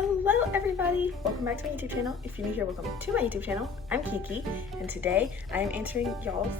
Hello everybody! Welcome back to my YouTube channel. If you're new here, welcome to my YouTube channel. I'm Kiki, and today I am answering y'all's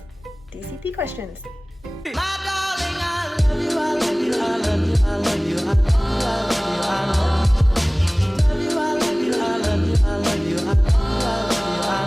DCP questions. My darling, I love you, I love you, I love you, I love you, I love you, I love you, I love you, I love you, I love you, I love you, I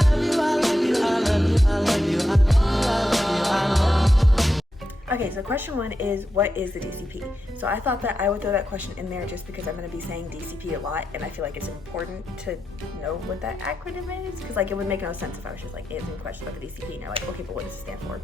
love you, I love you, I love you, I love you, I love you. Okay, so question one is, what is the DCP? So I thought that I would throw that question in there just because I'm going to be saying DCP a lot, and I feel like it's important to know what that acronym is, because like it would make no sense if I was just like answering questions about the DCP and you're like, okay, but what does it stand for?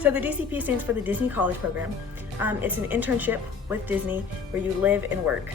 So the DCP stands for the Disney College Program. It's an internship with Disney where you live and work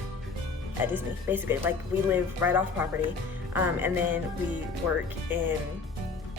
at Disney, basically. Like we live right off property, and then we work in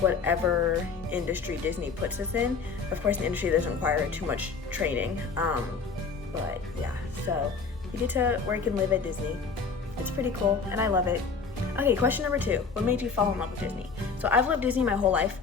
whatever industry Disney puts us in. Of course, the industry doesn't require too much training, but yeah, so you get to work and live at Disney. It's pretty cool, and I love it. Okay, question number two, what made you fall in love with Disney? So I've loved Disney my whole life,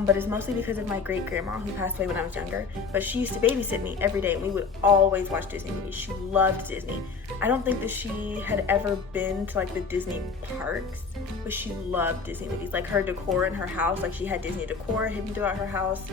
but it's mostly because of my great-grandma who passed away when I was younger, but she used to babysit me every day, and we would always watch Disney movies. She loved Disney. I don't think that she had ever been to like the Disney parks, but she loved Disney movies. Like her decor in her house, like she had Disney decor hidden throughout her house.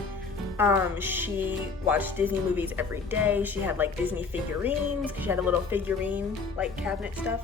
She watched Disney movies every day. She had like Disney figurines. She had a little figurine like cabinet stuff.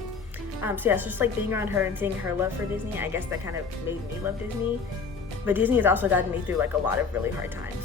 So yeah, it's just like being around her and seeing her love for Disney, I guess that kind of made me love Disney. But Disney has also gotten me through like a lot of really hard times.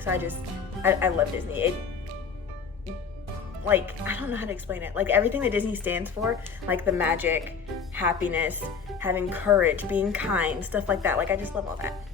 So I love Disney. Like, I don't know how to explain it. Like everything that Disney stands for, like the magic, happiness, having courage, being kind, stuff like that. Like I just love all that.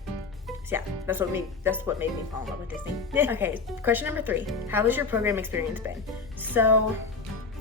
So yeah, that's what made me fall in love with Disney. Okay, question number three. How has your program experience been? So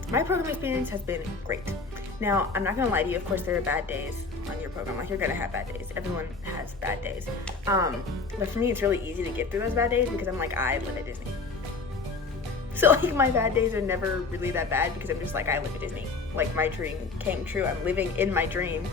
my program experience has been great. Now, I'm not gonna lie to you, of course there are bad days on your program. Like you're gonna have bad days. Everyone has bad days. But for me, it's really easy to get through those bad days because I'm like, I live at Disney. So like my bad days are never really that bad because I'm just like, I live at Disney. Like my dream came true. I'm living in my dream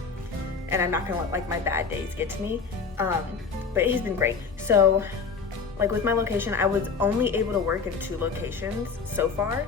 and I'm not gonna let like my bad days get to me. But it has been great. So like with my location, I was only able to work in 2 locations so far,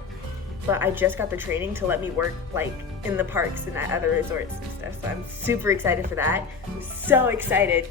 but I just got the training to let me work like in the parks and at other resorts and stuff. So I'm super excited for that. I'm so excited.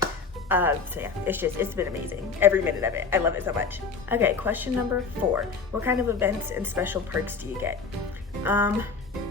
So yeah, it's been amazing. Every minute of it. I love it so much. Okay, question number 4. What kind of events and special perks do you get?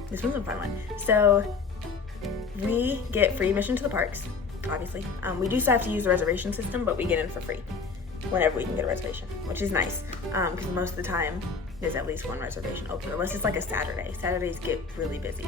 This one's a fun one. So we get free admission to the parks, obviously. We do still have to use the reservation system, but we get in for free whenever we can get a reservation, which is nice, because most of the time there's at least one reservation open, unless it's like a Saturday. Saturdays get really busy.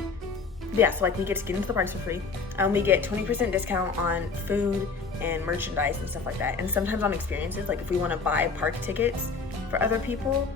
But yeah, so like we get to get into the parks for free. We get 20% discount on food and merchandise and stuff like that. And sometimes on experiences, like if we want to buy park tickets for other people,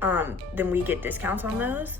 then we get discounts on those.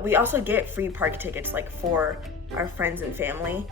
We also get free park tickets like for our friends and family.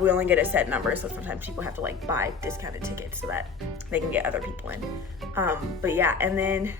We only get a set number, so sometimes people have to like buy discounted tickets so that they can get other people in. But yeah, and then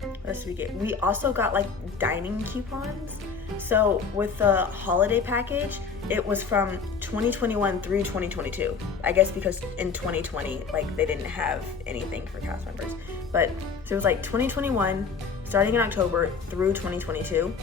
what else do we get? We also got like dining coupons. So with the holiday package, it was from 2021 through 2022. I guess because in 2020, like they didn't have anything for cast members. But so it was like 2021, starting in October through 2022.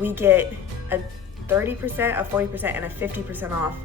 We get a 30%, a 40%, and a 50% off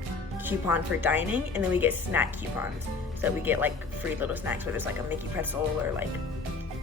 coupon for dining, and then we get snack coupons. So we get like free little snacks, whether it's like a Mickey pretzel or like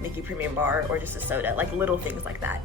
Mickey premium bar or just a soda, like little things like that.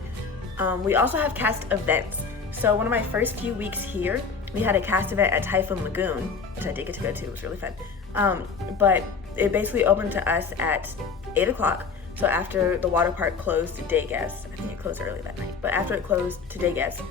We also have cast events. So one of my first few weeks here, we had a cast event at Typhoon Lagoon, which I did get to go to. It was really fun. But it basically opened to us at 8 o'clock. So after the water park closed to day guests, I think it closed early that night, but after it closed to day guests,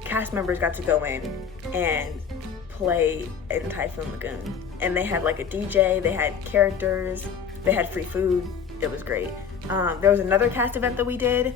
cast members got to go in and play in Typhoon Lagoon. And they had like a DJ, they had characters, they had free food. It was great. There was another cast event that we did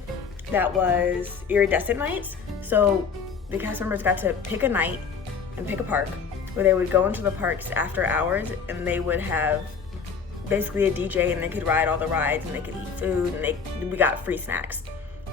that was iridescent nights. So the cast members got to pick a night and pick a park where they would go into the parks after hours, and they would have basically a DJ, and they could ride all the rides and they could eat food, and we got free snacks.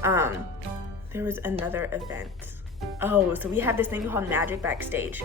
There was another event. Oh, so we have this thing called Magic Backstage.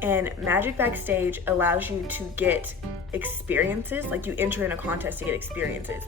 And Magic Backstage allows you to get experiences, like you enter in a contest to get experiences.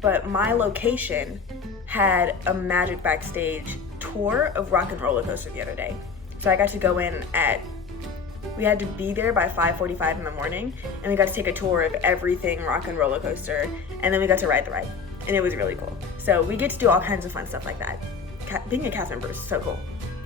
But my location had a Magic backstage tour of Rock and Roller Coaster the other day. So I got to go in we had to be there by 5:45 in the morning, and we got to take a tour of everything Rock and Roller Coaster, and then we got to ride the ride, and it was really cool. So we get to do all kinds of fun stuff like that. Being a cast member is so cool.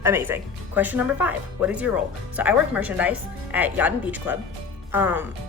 Amazing. Question number 5, what is your role? So I work merchandise at Yacht and Beach Club,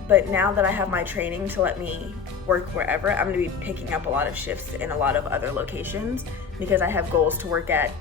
but now that I have my training to let me work wherever, I'm gonna be picking up a lot of shifts in a lot of other locations because I have goals to work at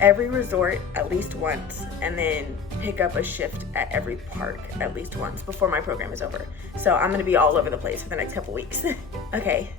every resort at least once, and then pick up a shift at every park at least once before my program is over. So I'm gonna be all over the place for the next couple weeks. Okay,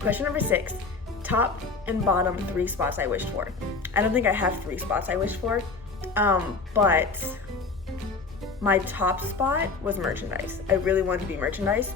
question number 6, top and bottom 3 spots I wished for. I don't think I have 3 spots I wished for, but my top spot was merchandise. I really wanted to be merchandise,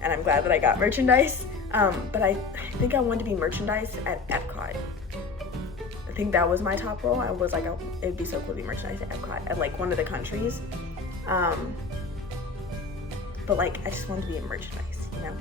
and I'm glad that I got merchandise, but I think I wanted to be merchandise at Epcot. I think that was my top role. I was like, it'd be so cool to be merchandise at Epcot at like one of the countries. But like, I just wanted to be in merchandise, you know?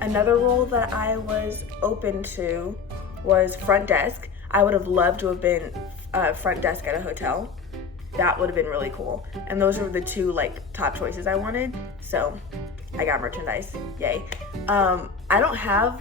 Another role that I was open to was front desk. I would have loved to have been front desk at a hotel. That would have been really cool. And those were the 2 like top choices I wanted. So I got merchandise, yay. I don't have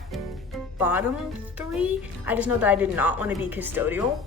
bottom 3. I just know that I did not want to be custodial.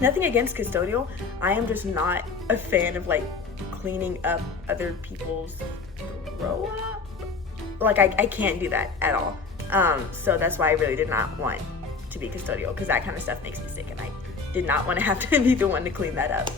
Nothing against custodial. I am just not a fan of like cleaning up other people's throw up. Like I can't do that at all. So that's why I really did not want to be custodial, because that kind of stuff makes me sick, and I did not want to have to be the one to clean that up.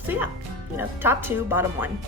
So yeah, you know, top 2, bottom 1.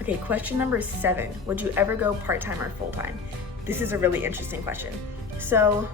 Okay, question number 7. Would you ever go part-time or full-time? This is a really interesting question. So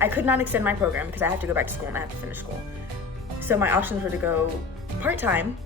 I could not extend my program because I have to go back to school and I have to finish school. So my options were to go part-time,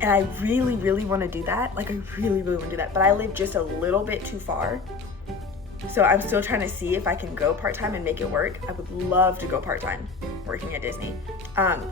and I really, really want to do that. Like, I really, really want to do that, but I live just a little bit too far. So I'm still trying to see if I can go part-time and make it work. I would love to go part-time working at Disney.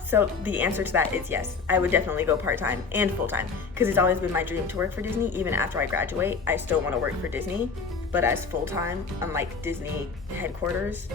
So the answer to that is yes. I would definitely go part-time and full-time, because it's always been my dream to work for Disney. Even after I graduate, I still want to work for Disney, but as full-time on like Disney headquarters,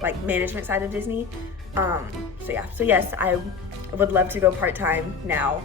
like management side of Disney. So yes, I would love to go part-time now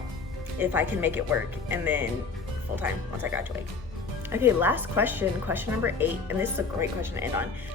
if I can make it work, and then full-time once I graduate. Okay, last question, question number 8, and this is a great question to end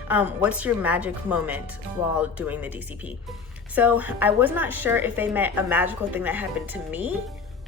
on. What's your magic moment while doing the DCP? So I was not sure if they meant a magical thing that happened to me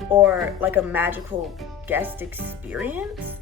or like a magical guest experience,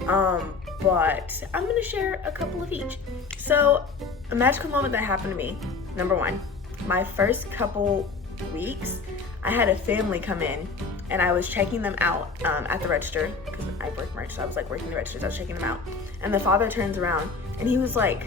but I'm gonna share a couple of each. So a magical moment that happened to me, number 1, my first couple weeks, I had a family come in, and I was checking them out at the register, because I work merch, so I was like working the registers, I was checking them out. And the father turns around and he was like,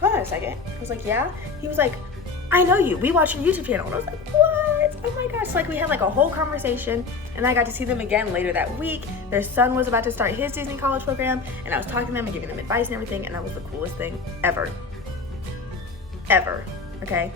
hold on a second. I was like, yeah? He was like, I know you, we watch your YouTube channel. And I was like, what? Oh my gosh. So like we had like a whole conversation, and I got to see them again later that week. Their son was about to start his Disney college program, and I was talking to them and giving them advice and everything, and that was the coolest thing ever. Okay,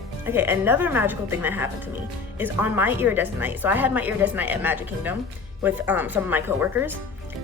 another magical thing that happened to me is on my iridescent night. So I had my iridescent night at Magic Kingdom with some of my coworkers.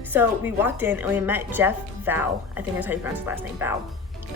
So we walked in and we met Jeff Val, I think that's how you pronounce his last name, Val,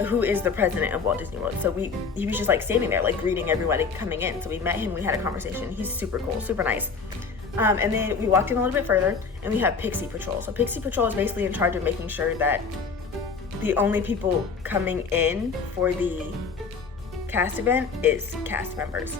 who is the president of Walt Disney World. So he was just like standing there, like greeting everybody coming in. So we met him, we had a conversation. He's super cool, super nice. And then we walked in a little bit further, and we have Pixie Patrol. So Pixie Patrol is basically in charge of making sure that the only people coming in for the cast event is cast members.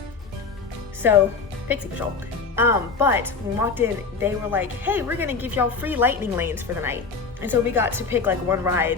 So Pixie Patrol. But when we walked in, they were like, hey, we're gonna give y'all free lightning lanes for the night. And so we got to pick like one ride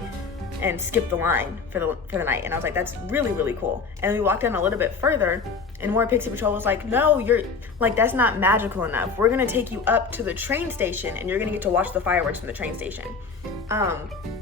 and skip the line for the night. And I was like, that's really, really cool. And we walked in a little bit further, and more Pixie Patrol was like, no, you're like, that's not magical enough. We're gonna take you up to the train station, and you're gonna get to watch the fireworks from the train station.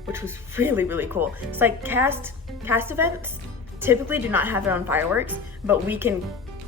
Which was really, really cool. It's like cast events typically do not have their own fireworks, but we can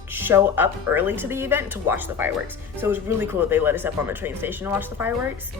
show up early to the event to watch the fireworks. So it was really cool that they let us up on the train station to watch the fireworks.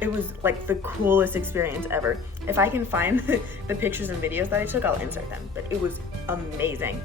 It was like the coolest experience ever. If I can find the pictures and videos that I took, I'll insert them, but it was amazing.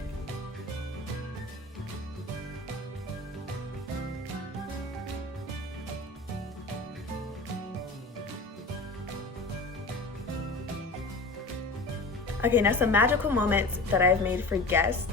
Okay, now some magical moments that I've made for guests.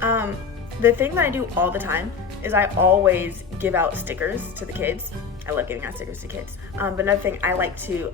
The thing that I do all the time is I always give out stickers to the kids. I love giving out stickers to kids. But another thing I like to,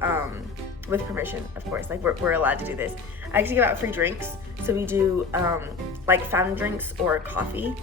with permission, of course, like we're allowed to do this. I like to give out free drinks. So we do like fountain drinks or coffee.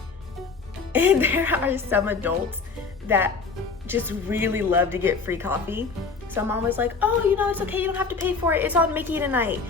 And there are some adults that just really love to get free coffee. So I'm always like, oh, you know, it's okay, you don't have to pay for it. It's on Mickey tonight.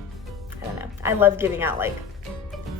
I don't know. I love giving out like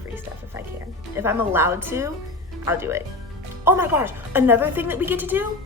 free stuff if I can. If I'm allowed to, I'll do it. Oh my gosh, another thing that we get to do.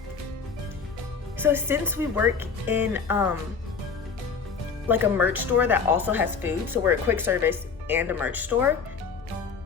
So since we work in like a merch store that also has food, so we're a quick service and a merch store,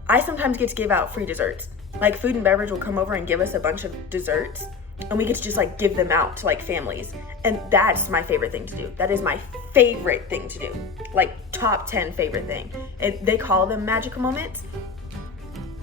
I sometimes get to give out free desserts. Like food and beverage will come over and give us a bunch of desserts, and we get to just like give them out to like families. And that's my favorite thing to do. That is my favorite thing to do. Like top 10 favorite thing. And they call them magical moments.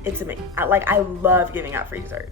It's amazing. I love giving out free dessert.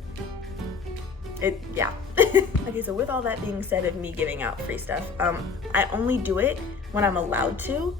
Yeah. Okay, so with all that being said of me giving out free stuff, I only do it when I'm allowed to.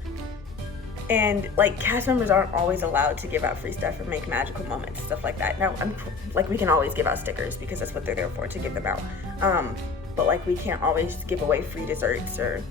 And like cast members aren't always allowed to give out free stuff or make magical moments, stuff like that. Now, like we can always give out stickers because that's what they're there for, to give them out. But like we can't always give away free desserts or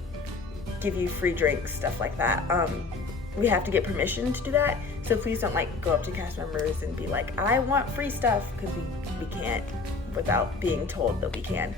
give you free drinks, stuff like that. We have to get permission to do that. So please don't like go up to cast members and be like, I want free stuff, because we can't without being told that we can.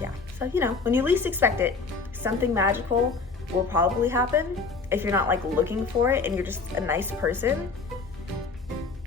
Yeah, so you know, when you least expect it, something magical will probably happen if you're not like looking for it and you're just a nice person,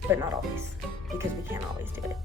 but not always, because we can't always do it.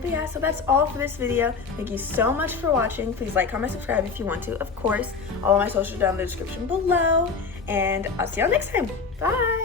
But yeah, so that's all for this video. Thank you so much for watching. Please like, comment, subscribe if you want to. Of course, all of my socials down in the description below, and I'll see y'all next time. Bye.